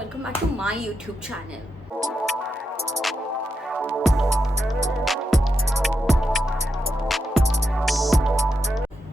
welcome back to my YouTube channel.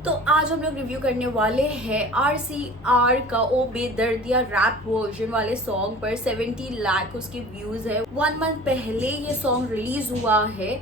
तो आज हम लोग रिव्यू करने वाले हैं RCR का ओ बेदर्दिया रैप वर्जन वाले सॉन्ग पर 70 लाख उसके व्यूज है। 1 मंथ पहले ये सॉन्ग रिलीज हुआ है,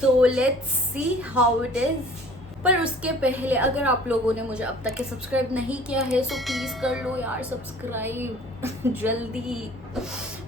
so let's see how it is. पर उसके पहले अगर आप लोगों ने मुझे अब तक के सब्सक्राइब नहीं किया है सो प्लीज कर लो यार सब्सक्राइब जल्दी।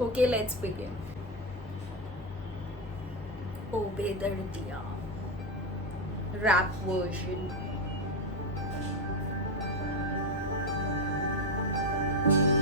Okay let's begin. ओ बेदर्दिया रैप वर्जन।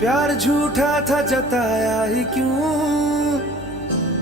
प्यार झूठा था जताया ही क्यों,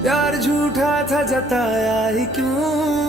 प्यार झूठा था जताया ही क्यों,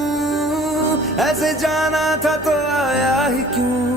ऐसे जाना था तो आया ही क्यों,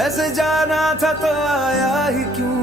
ऐसे जाना था तो आया ही क्यों।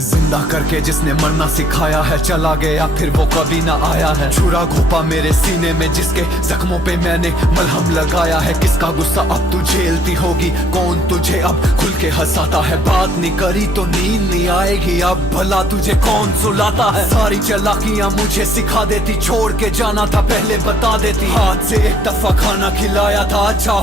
जिंदा करके जिसने मरना सिखाया है, चला गया फिर वो कभी ना आया है। छुरा घोपा मेरे सीने में जिसके जख्मों पे मैंने मलहम लगाया है। किसका गुस्सा अब तू झेलती होगी, कौन तुझे अब खुल के हंसाता है। बात नहीं करी तो नींद नहीं आएगी, अब भला तुझे कौन सुलाता है। सारी चालाकियां मुझे सिखा देती, छोड़ के जाना था पहले बता देती। हाथ से एक दफा खाना खिलाया था, अच्छा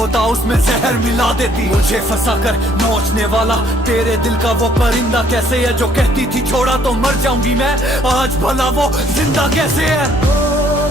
होता उसमें जहर मिला देती। मुझे फंसा कर नोचने वाला तेरे दिल का वो परिंदा कैसे है जो कहती थी छोड़ा तो मर जाऊंगी मैं, आज भला वो जिंदा कैसे है। ओ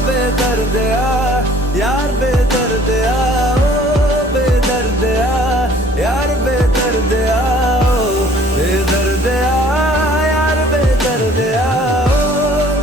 बेदर्दिया यार बेदर्दिया, ओ बेदर्दिया यार बेदर्दिया, ओ बेदर्दिया यार बेदर्दिया, ओ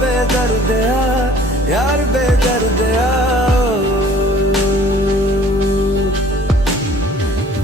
बेदर्दिया यार बेदर्दिया।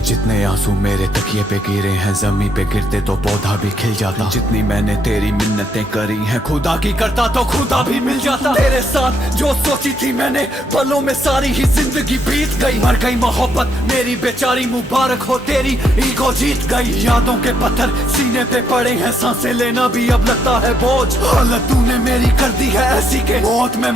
जितने आंसू मेरे तकिए पे गिरे हैं, जमी पे गिरते तो पौधा भी खिल जाता। जितनी मैंने तेरी मिन्नतें करी हैं, खुदा की करता तो खुदा भी मिल जाता। तेरे साथ जो सोची थी मैंने पलों में सारी ही जिंदगी बीत गई। मर गई मोहब्बत मेरी बेचारी, मुबारक हो तेरी ईगो जीत गई। यादों के पत्थर सीने पे पड़े हैं, सांसें लेना भी अब लगता है बोझ। हालत तूने मेरी कर दी है ऐसी के मौत मैं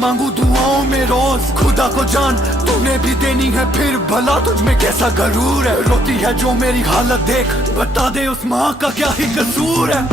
मांगू दुआओं में रोज। खुदा को जान तूने भी देनी है, फिर भला तुझ में कैसा गरूर है। रोती है जो मेरी हालत देख, बता दे उस माँ का क्या ही कसूर है। ओ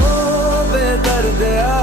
बेदर्दिया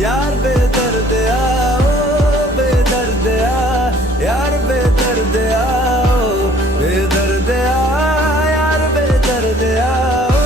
यार बेदर्दिया, ओ बेदर्दिया यार बेदर्दिया, ओ बेदर्दिया यार बेदर्दिया, ओ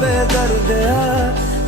बेदर्दिया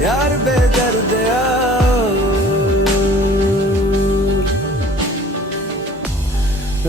यार बेदर्दिया।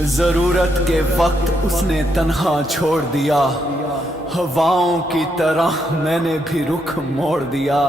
जरूरत के वक्त उसने तन्हा छोड़ दिया, हवाओं की तरह मैंने भी रुख मोड़ दिया।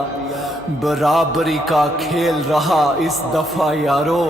बराबरी का खेल रहा इस दफा यारो,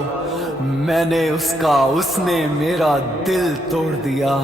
मैंने उसका उसने मेरा दिल तोड़ दिया,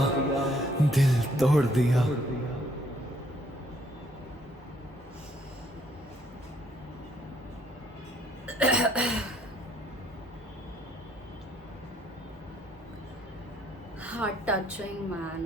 दिल तोड़ दिया। Heart touching man.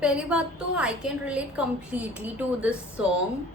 पहली बात तो I can relate completely to this song.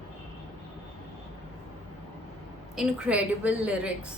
Incredible lyrics.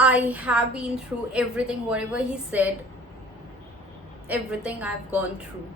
I have been through everything, whatever he said, everything I've gone through.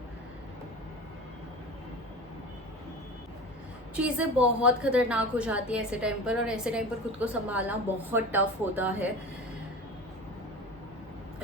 चीज़ें बहुत खतरनाक हो जाती है ऐसे टाइम पर, और ऐसे टाइम पर खुद को संभालना बहुत टफ होता है।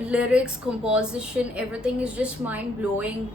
Lyrics, composition, everything is just mind blowing.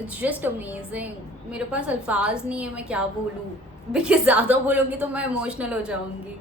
It's just amazing. मेरे पास अल्फाज नहीं है, मैं क्या बोलूँ, बिकॉज ज़्यादा बोलूँगी तो मैं इमोशनल हो जाऊँगी।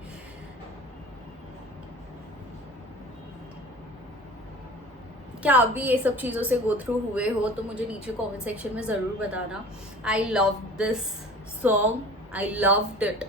क्या आप भी ये सब चीज़ों से गो थ्रू हुए हो तो मुझे नीचे कमेंट सेक्शन में ज़रूर बताना। I love this song, I loved it.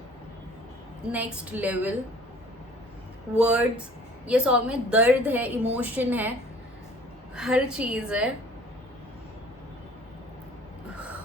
Next level words. ये सॉन्ग में दर्द है, इमोशन है, हर चीज़ है।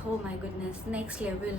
Oh my goodness, next level.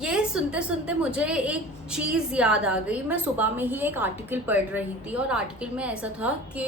ये सुनते सुनते मुझे एक चीज़ याद आ गई। मैं सुबह में ही एक आर्टिकल पढ़ रही थी और आर्टिकल में ऐसा था कि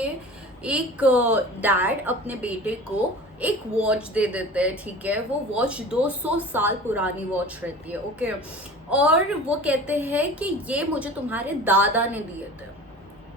एक डैड अपने बेटे को एक वॉच दे देते हैं, ठीक है। वो वॉच 200 साल पुरानी वॉच रहती है, ओके। और वो कहते हैं कि ये मुझे तुम्हारे दादा ने दिए थे,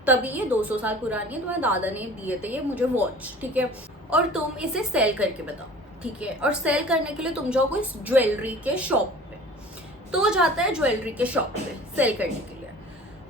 तभी ये 200 साल पुरानी है, तुम्हारे दादा ने दिए थे ये मुझे वॉच, ठीक है। और तुम इसे सेल करके बताओ, ठीक है, और सेल करने के लिए तुम जाओ कोई ज्वेलरी के शॉप पे, तो जाता है ज्वेलरी के शॉप पे सेल करने के लिए।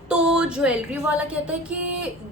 तो ज्वेलरी वाला कहता है कि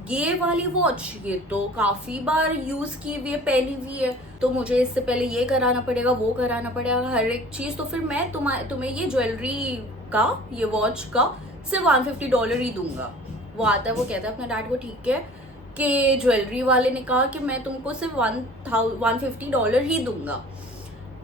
ये वाली वॉच ये तो काफी बार यूज की हुई है, पहनी हुई है, तो मुझे इससे पहले ये कराना पड़ेगा, वो कराना पड़ेगा, हर एक चीज, तो फिर मैं तुम्हें ये ज्वेलरी का, ये वॉच का सिर्फ $150 ही दूंगा। वो आता है, वो कहता है अपने डैड को, ठीक है, कि ज्वेलरी वाले ने कहा कि मैं तुमको सिर्फ $150 ही दूंगा।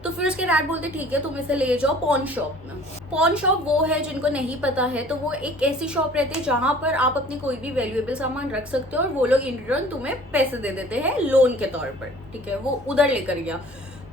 तो फिर उसके डैड बोलते ठीक है, तुम इसे ले जाओ पॉन शॉप में। पॉन शॉप वो है, जिनको नहीं पता है, तो वो एक ऐसी शॉप रहती है जहां पर आप अपनी कोई भी वैल्यूएबल सामान रख सकते हो और वो लोग इन रिटर्न तुम्हें पैसे दे देते हैं लोन के तौर पर, ठीक है। वो उधर लेकर गया,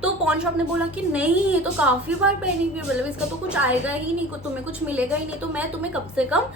तो पॉन शॉप ने बोला कि नहीं, ये तो काफी बार पहनी हुई, मतलब इसका तो कुछ आएगा ही नहीं, तुम्हें कुछ मिलेगा ही नहीं, तो मैं तुम्हें कम से कम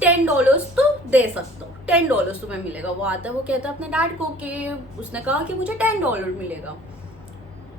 $10 तो दे सकता हूँ, $10 तुम्हें मिलेगा। वो आता है, वो कहता है अपने डैड को कि उसने कहा कि मुझे $10 मिलेगा।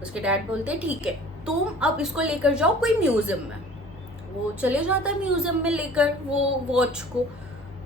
उसके डैड बोलते हैं ठीक है, तुम अब इसको लेकर जाओ कोई म्यूजियम में। वो चले जाता है म्यूजियम में लेकर वो वॉच को।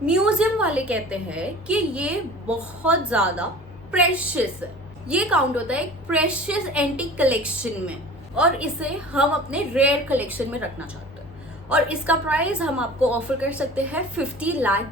म्यूजियम वाले कहते हैं कि ये बहुत ज्यादा प्रेशियस है, ये काउंट होता है एक प्रेशियस एंटीक कलेक्शन में, और इसे हम अपने रेयर कलेक्शन में रखना चाहते हैं, और इसका प्राइस हम आपको ऑफर कर सकते हैं $50 लाख।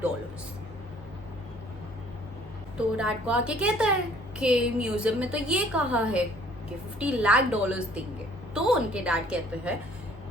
तो डैड को आके कहता है कि म्यूजियम में तो ये कहा है कि $50 लाख देंगे। तो उनके डैड कहते हैं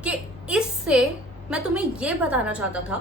कि इससे मैं तुम्हें ये बताना चाहता था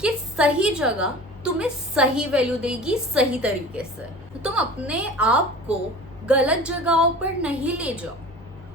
कि सही जगह तुम्हें सही वैल्यू देगी, सही तरीके से। तुम अपने आप को गलत जगहों पर नहीं ले जाओ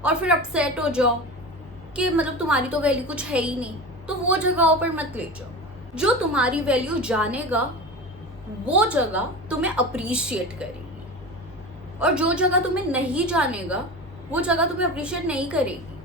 और फिर अपसेट हो जाओ कि मतलब तुम्हारी तो वैल्यू कुछ है ही नहीं, तो वो जगहों पर मत ले जाओ। जो तुम्हारी वैल्यू जानेगा वो जगह तुम्हें अप्रिशिएट करेगी, और जो जगह तुम्हें नहीं जानेगा वो जगह तुम्हें अप्रिशिएट नहीं करेगी,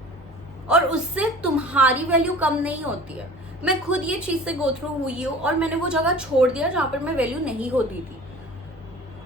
और उससे तुम्हारी वैल्यू कम नहीं होती है। मैं खुद ये चीज से गो थ्रू हुई हूँ, और मैंने वो जगह छोड़ दिया जहां पर मैं वैल्यू नहीं होती थी।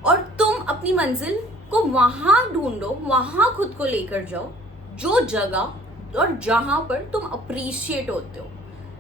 और तुम अपनी मंजिल को वहां ढूंढो, वहां खुद को लेकर जाओ जो जगह और जहां पर तुम अप्रिशिएट होते हो,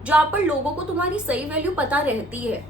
जहां पर लोगों को तुम्हारी सही वैल्यू पता रहती है।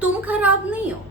तुम खराब नहीं हो,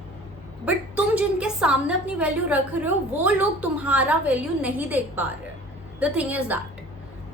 बट तुम जिनके सामने अपनी वैल्यू रख रहे हो वो लोग तुम्हारा वैल्यू नहीं देख पा रहे। द थिंग इज दैट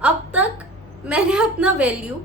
अब तक मैंने अपना वैल्यू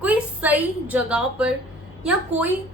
कोई सही जगह पर या कोई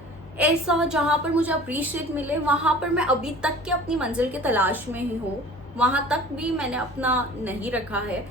ऐसा जहां पर मुझे अप्रिशिएट मिले वहां पर मैं अभी तक के अपनी मंजिल की तलाश में ही हूँ, वहां तक भी मैंने अपना नहीं रखा है,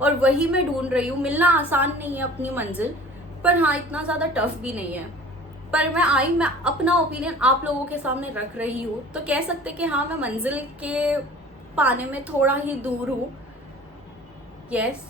और वही मैं ढूंढ रही हूँ। मिलना आसान नहीं है अपनी मंजिल, पर हाँ इतना ज्यादा टफ भी नहीं है। पर मैं अपना ओपिनियन आप लोगों के सामने रख रही हूँ, तो कह सकते कि हाँ मैं मंजिल के पाने में थोड़ा ही दूर हूँ। यस,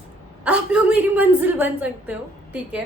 आप लोग मेरी मंजिल बन सकते हो, ठीक है।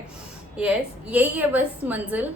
यस, यही है बस मंजिल,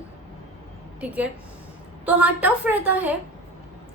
ठीक है। तो हाँ टफ रहता है,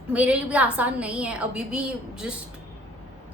मेरे लिए भी आसान नहीं है, अभी भी जस्ट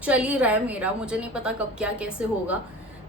चल ही रहा है मेरा, मुझे नहीं पता कब क्या कैसे होगा,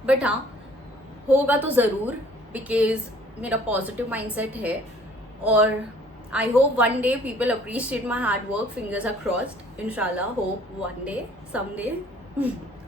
बट हाँ होगा तो ज़रूर, बिकॉज मेरा पॉजिटिव माइंडसेट है, और I hope one day people appreciate my hard work, fingers are crossed, इंशाल्लाह, hope one day, someday,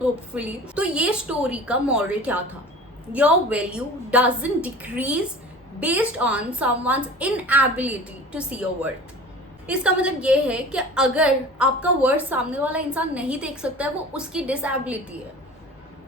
hopefully. तो ये स्टोरी का मॉरल क्या था? Your value doesn't decrease based on someone's inability to see your worth. इसका मतलब ये है कि अगर आपका वर्थ सामने वाला इंसान नहीं देख सकता है, वो उसकी डिसएबिलिटी है,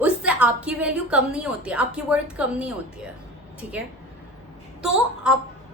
उससे आपकी वैल्यू कम नहीं होती है, आपकी वर्थ कम नहीं होती है, ठीक है। तो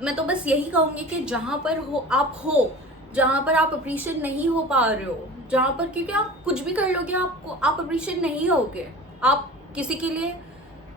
मैं तो बस यही कहूंगी कि जहां पर हो जहां पर आप अप्रिशिएट नहीं हो पा रहे हो, जहां पर, क्योंकि आप कुछ भी कर लोगे आप अप्रिशिएट नहीं होगे, आप किसी के लिए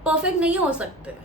परफेक्ट नहीं हो सकते,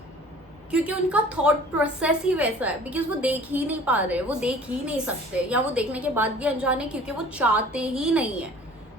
क्योंकि उनका थॉट प्रोसेस ही वैसा है, बिकॉज वो देख ही नहीं पा रहे, वो देख ही नहीं सकते, या वो देखने के बाद भी अनजाने क्योंकि वो चाहते ही नहीं है,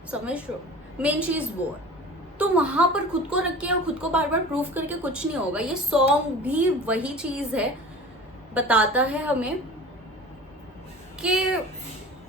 समझ लो, मेन चीज वो है। तो वहां पर खुद को रख के और खुद को बार बार प्रूफ करके कुछ नहीं होगा। ये सॉन्ग भी वही चीज है, बताता है हमें कि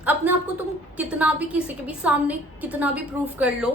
अपने आप को तुम कितना भी किसी के भी सामने कितना भी प्रूफ कर लो,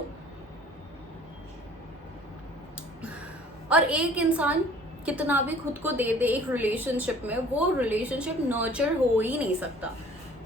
और एक इंसान कितना भी खुद को दे दे एक रिलेशनशिप में, वो रिलेशनशिप नर्चर हो ही नहीं सकता,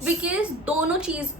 बिकॉज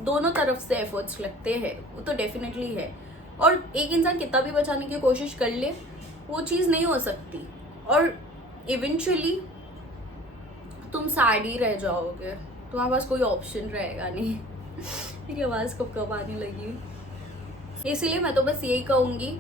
दोनों तरफ से एफर्ट्स लगते हैं, वो तो डेफिनेटली है। और एक इंसान कितना भी बचाने की कोशिश कर ले, वो चीज़ नहीं हो सकती, और इवेंचुअली तुम सैड ही रह जाओगे, तुम्हारे पास कोई ऑप्शन रहेगा नहीं। मेरी आवाज़ कब आने लगी। इसलिए मैं तो बस यही कहूँगी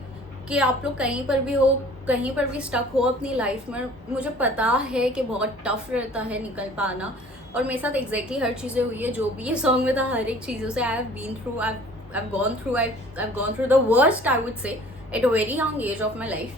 कि आप लोग कहीं पर भी हो, कहीं पर भी स्टक हो अपनी लाइफ में, मुझे पता है कि बहुत टफ रहता है निकल पाना, और मेरे साथ एग्जैक्टली हर चीज़ें हुई है जो भी ये सॉन्ग में था, हर एक चीज़ों से I have been through, I've gone through the worst, I would say, at a very young age of my life.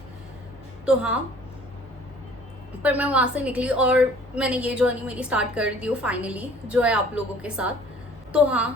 तो हाँ, पर मैं वहाँ से निकली और मैंने ये जर्नी मेरी स्टार्ट कर दी हो फाइनली, जो है आप लोगों के साथ। तो हाँ,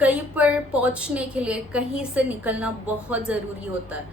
कहीं पर पहुँचने के लिए कहीं से निकलना बहुत ज़रूरी होता है,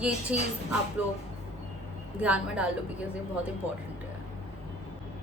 ये चीज़ आप लोग ध्यान में डाल लो, बिकॉज ये बहुत इम्पोर्टेंट है।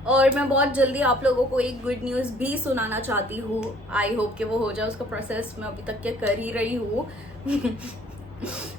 और मैं बहुत जल्दी आप लोगों को एक गुड न्यूज़ भी सुनाना चाहती हूँ, आई होप कि वो हो जाए, उसका प्रोसेस मैं अभी तक क्या कर ही रही हूँ।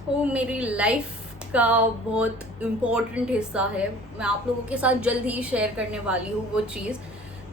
वो मेरी लाइफ का बहुत इम्पोर्टेंट हिस्सा है, मैं आप लोगों के साथ जल्द ही शेयर करने वाली हूँ वो चीज़।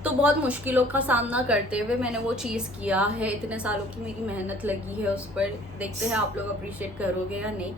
तो बहुत मुश्किलों का सामना करते हुए मैंने वो चीज़ किया है, इतने सालों की मेरी मेहनत लगी है उस पर, देखते हैं आप लोग अप्रिशिएट करोगे या नहीं।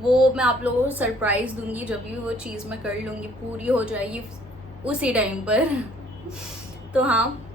वो मैं आप लोगों को सरप्राइज़ दूंगी, जब भी वो चीज़ मैं कर लूँगी, पूरी हो जाएगी उसी टाइम पर। तो हाँ,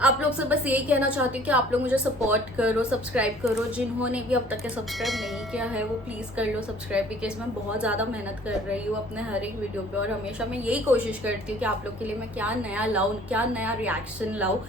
आप लोग से बस यही कहना चाहती हूँ कि आप लोग मुझे सपोर्ट करो, सब्सक्राइब करो। जिन्होंने भी अब तक के सब्सक्राइब नहीं किया है वो प्लीज़ कर लो सब्सक्राइब, बिकॉज मैं बहुत ज़्यादा मेहनत कर रही हूँ अपने हर एक वीडियो पे, और हमेशा मैं यही कोशिश करती हूँ कि आप लोग के लिए मैं क्या नया लाऊँ, क्या नया रिएक्शन लाऊँ,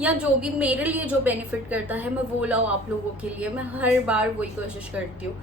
या जो भी मेरे लिए जो बेनिफिट करता है मैं वो लाऊँ आप लोगों के लिए। मैं हर बार वही कोशिश करती हूँ,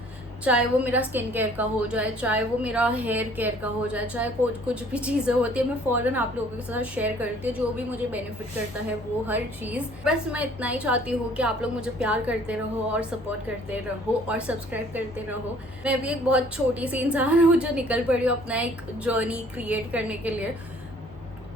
चाहे वो मेरा स्किन केयर का हो जाए, चाहे वो मेरा हेयर केयर का हो जाए, चाहे कुछ भी चीज़ें होती है मैं फ़ौरन आप लोगों के साथ शेयर करती हूँ, जो भी मुझे बेनिफिट करता है वो हर चीज़। बस मैं इतना ही चाहती हूँ कि आप लोग मुझे प्यार करते रहो और सपोर्ट करते रहो और सब्सक्राइब करते रहो। मैं भी एक बहुत छोटी सी इंसान हूँ जो निकल पड़ी हूँ अपना एक जर्नी क्रिएट करने के लिए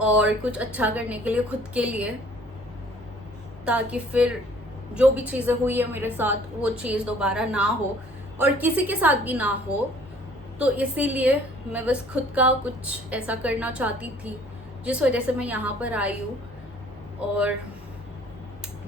और कुछ अच्छा करने के लिए खुद के लिए, ताकि फिर जो भी चीज़ें हुई है मेरे साथ वो चीज़ दोबारा ना हो और किसी के साथ भी ना हो। तो इसीलिए मैं बस खुद का कुछ ऐसा करना चाहती थी जिस वजह से मैं यहाँ पर आई हूँ, और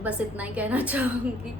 बस इतना ही कहना चाहूँगी।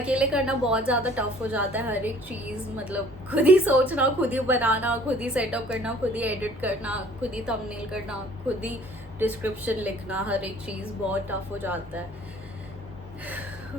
अकेले करना बहुत ज़्यादा टफ हो जाता है, हर एक चीज़ मतलब खुद ही सोचना, खुद ही बनाना, खुद ही सेटअप करना, खुद ही एडिट करना, खुद ही थंबनेल करना, खुद ही डिस्क्रिप्शन लिखना, हर एक चीज़ बहुत टफ हो जाता है।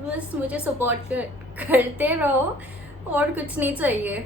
बस मुझे सपोर्ट करते रहो और कुछ नहीं चाहिए।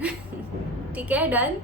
ठीक है, डन,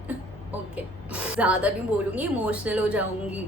ओके। ज़्यादा नहीं बोलूँगी, इमोशनल हो जाऊँगी।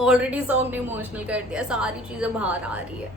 ऑलरेडी सॉन्ग ने इमोशनल कर दिया, सारी चीज़ें बाहर आ रही है,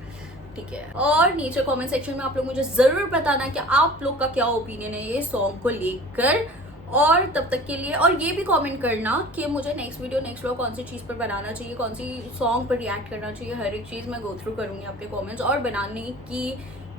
ठीक है। और नीचे कमेंट सेक्शन में आप लोग मुझे ज़रूर बताना कि आप लोग का क्या ओपिनियन है ये सॉन्ग को लेकर, और तब तक के लिए, और ये भी कमेंट करना कि मुझे नेक्स्ट वीडियो, नेक्स्ट व्लॉग कौन सी चीज़ पर बनाना चाहिए, कौन सी सॉन्ग पर रिएक्ट करना चाहिए। हर एक चीज़ मैं गो थ्रू करूँगी आपके कमेंट्स, और बनाने की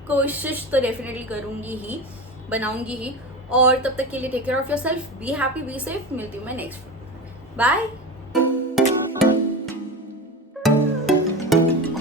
कोशिश तो डेफिनेटली करूँगी ही, बनाऊँगी ही। और तब तक के लिए take care of yourself, be happy, be safe. मिलती हूँ मैं next video, bye.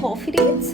Coffee dates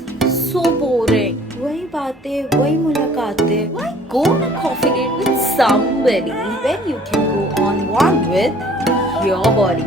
so boring. वही बातें, वही मुलाकातें. Why go on a coffee date with somebody when you can go on one with your body?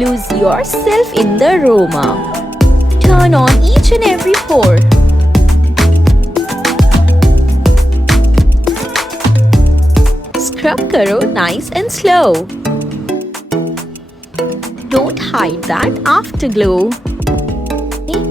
Lose yourself in the aroma. Turn on each and every pore. Scrub karo nice and slow. Don't hide that afterglow.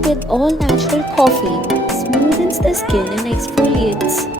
With all natural coffee, smoothens the skin and exfoliates.